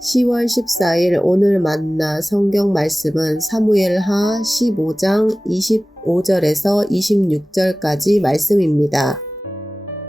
10월 14일 오늘 만나 성경 말씀은 사무엘하 15장 25절에서 26절까지 말씀입니다.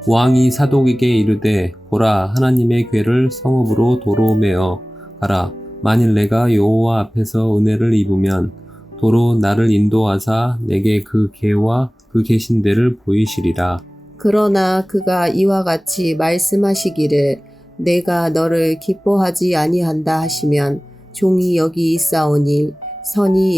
왕이 사독에게 이르되 보라 하나님의 궤를 성읍으로 도로 메어 가라. 만일 내가 여호와 앞에서 은혜를 입으면 도로 나를 인도하사 내게 그 궤와 그 계신 데를 보이시리라. 그러나 그가 이와 같이 말씀하시기를 내가 너를 기뻐하지 아니한다 하시면 종이 여기 있사오니 선이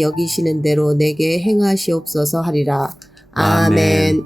여기시는 대로 내게 행하시옵소서 하리라. 아멘.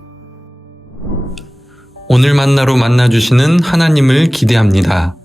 오늘 만나로 만나주시는 하나님을 기대합니다.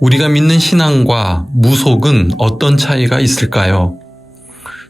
우리가 믿는 신앙과 무속은 어떤 차이가 있을까요?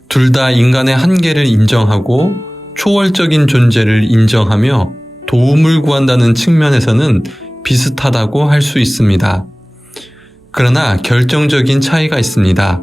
둘 다 인간의 한계를 인정하고 초월적인 존재를 인정하며 도움을 구한다는 측면에서는 비슷하다고 할 수 있습니다. 그러나 결정적인 차이가 있습니다.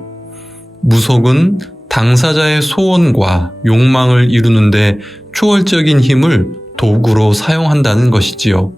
무속은 당사자의 소원과 욕망을 이루는데 초월적인 힘을 도구로 사용한다는 것이지요.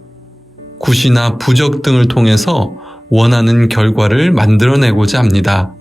굿이나 부적 등을 통해서 원하는 결과를 만들어내고자 합니다.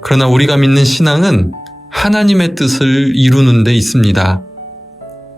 그러나 우리가 믿는 신앙은 하나님의 뜻을 이루는 데 있습니다.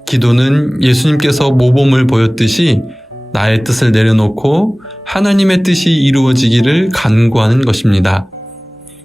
기도는 예수님께서 모범을 보였듯이 나의 뜻을 내려놓고 하나님의 뜻이 이루어지기를 간구하는 것입니다.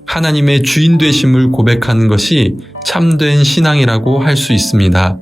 하나님의 주인 되심을 고백하는 것이 참된 신앙이라고 할 수 있습니다.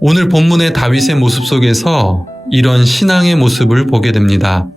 오늘 본문의 다윗의 모습 속에서 이런 신앙의 모습을 보게 됩니다.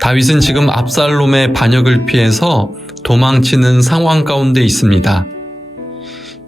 다윗은 지금 압살롬의 반역을 피해서 도망치는 상황 가운데 있습니다.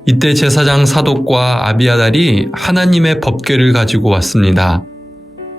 이때 제사장 사독과 아비아달이 하나님의 법궤를 가지고 왔습니다.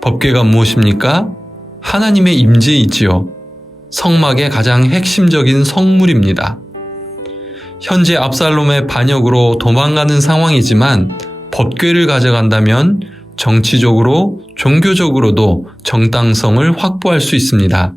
법궤가 무엇입니까? 하나님의 임재이지요. 성막의 가장 핵심적인 성물입니다. 현재 압살롬의 반역으로 도망가는 상황이지만 법궤를 가져간다면 정치적으로, 종교적으로도 정당성을 확보할 수 있습니다.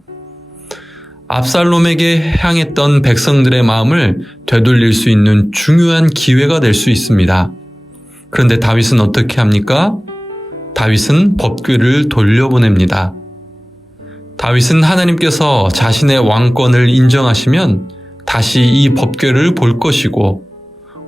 압살롬에게 향했던 백성들의 마음을 되돌릴 수 있는 중요한 기회가 될 수 있습니다. 그런데 다윗은 어떻게 합니까? 다윗은 법궤를 돌려보냅니다. 다윗은 하나님께서 자신의 왕권을 인정하시면 다시 이 법궤를 볼 것이고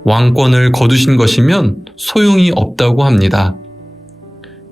왕권을 거두신 것이면 소용이 없다고 합니다.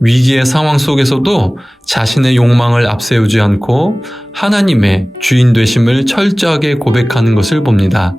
위기의 상황 속에서도 자신의 욕망을 앞세우지 않고 하나님의 주인 되심을 철저하게 고백하는 것을 봅니다.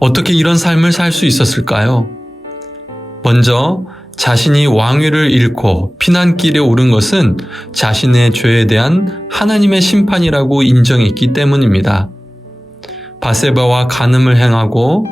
어떻게 이런 삶을 살 수 있었을까요? 먼저 자신이 왕위를 잃고 피난길에 오른 것은 자신의 죄에 대한 하나님의 심판이라고 인정했기 때문입니다. 바세바와 간음을 행하고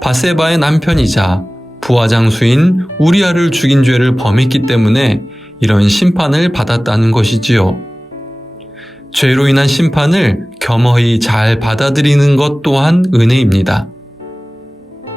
바세바의 남편이자 부하장수인 우리아를 죽인 죄를 범했기 때문에 이런 심판을 받았다는 것이지요. 죄로 인한 심판을 겸허히 잘 받아들이는 것 또한 은혜입니다.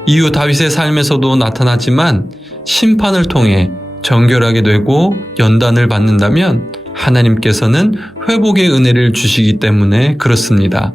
이후 다윗의 삶에서도 나타났지만 심판을 통해 정결하게 되고 연단을 받는다면 하나님께서는 회복의 은혜를 주시기 때문에 그렇습니다.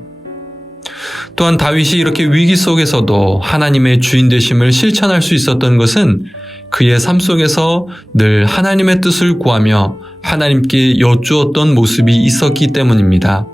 또한 다윗이 이렇게 위기 속에서도 하나님의 주인 되심을 실천할 수 있었던 것은 그의 삶 속에서 늘 하나님의 뜻을 구하며 하나님께 여쭈었던 모습이 있었기 때문입니다.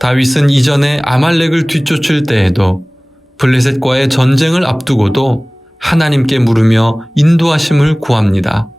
다윗은 이전에 아말렉을 뒤쫓을 때에도 블레셋과의 전쟁을 앞두고도 하나님께 물으며 인도하심을 구합니다.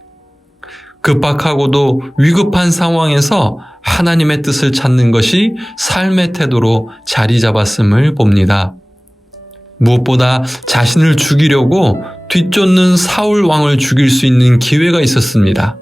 급박하고도 위급한 상황에서 하나님의 뜻을 찾는 것이 삶의 태도로 자리 잡았음을 봅니다. 무엇보다 자신을 죽이려고 뒤쫓는 사울 왕을 죽일 수 있는 기회가 있었습니다.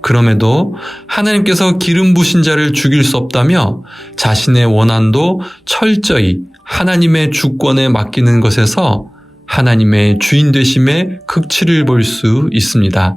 그럼에도 하나님께서 기름 부신 자를 죽일 수 없다며 자신의 원한도 철저히 하나님의 주권에 맡기는 것에서 하나님의 주인 되심의 극치를 볼 수 있습니다.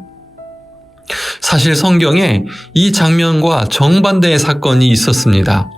사실 성경에 이 장면과 정반대의 사건이 있었습니다.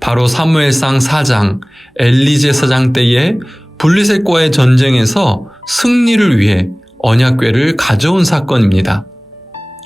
바로 사무엘상 4장 엘리 제사장 때에 블레셋과의 전쟁에서 승리를 위해 언약궤를 가져온 사건입니다.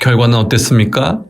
결과는 어땠습니까?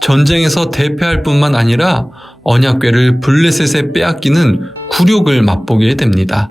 전쟁에서 대패할 뿐만 아니라 언약궤를 블레셋에 빼앗기는 굴욕을 맛보게 됩니다.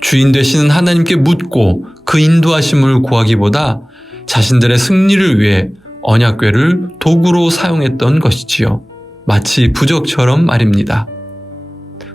주인 되시는 하나님께 묻고 그 인도하심을 구하기보다 자신들의 승리를 위해 언약궤를 도구로 사용했던 것이지요. 마치 부적처럼 말입니다.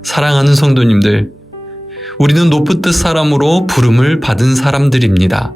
사랑하는 성도님들, 우리는 높은 사람으로 부름을 받은 사람들입니다.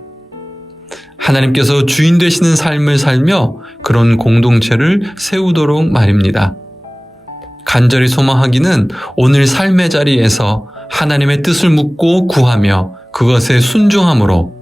하나님께서 주인 되시는 삶을 살며 그런 공동체를 세우도록 말입니다. 간절히 소망하기는 오늘 삶의 자리에서 하나님의 뜻을 묻고 구하며 그것에 순종함으로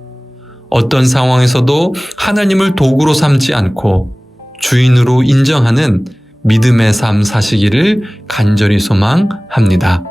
어떤 상황에서도 하나님을 도구로 삼지 않고 주인으로 인정하는 믿음의 삶 사시기를 간절히 소망합니다.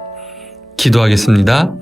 기도하겠습니다.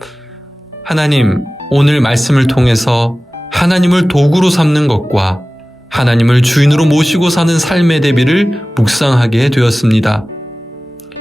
하나님, 오늘 말씀을 통해서 하나님을 도구로 삼는 것과 하나님을 주인으로 모시고 사는 삶의 대비를 묵상하게 되었습니다.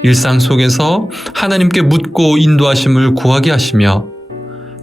일상 속에서 하나님께 묻고 인도하심을 구하게 하시며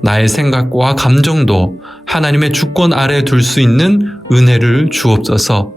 나의 생각과 감정도 하나님의 주권 아래 둘 수 있는 은혜를 주옵소서.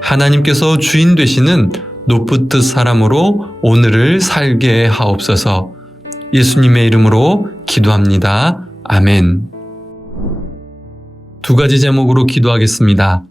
하나님께서 주인 되시는 높은 뜻 사람으로 오늘을 살게 하옵소서. 예수님의 이름으로 기도합니다. 아멘. 두 가지 제목으로 기도하겠습니다.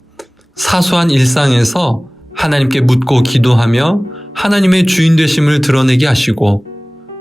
사소한 일상에서 하나님께 묻고 기도하며 하나님의 주인 되심을 드러내게 하시고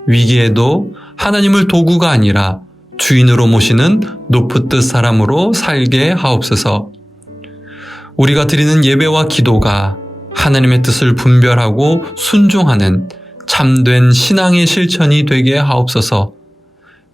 위기에도 하나님을 도구가 아니라 주인으로 모시는 높은 뜻 사람으로 살게 하옵소서. 우리가 드리는 예배와 기도가 하나님의 뜻을 분별하고 순종하는 참된 신앙의 실천이 되게 하옵소서.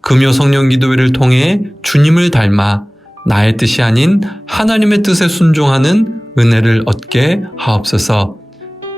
금요 성령 기도회를 통해 주님을 닮아 나의 뜻이 아닌 하나님의 뜻에 순종하는 은혜를 얻게 하옵소서.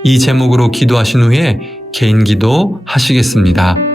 이 제목으로 기도하신 후에 개인 기도 하시겠습니다.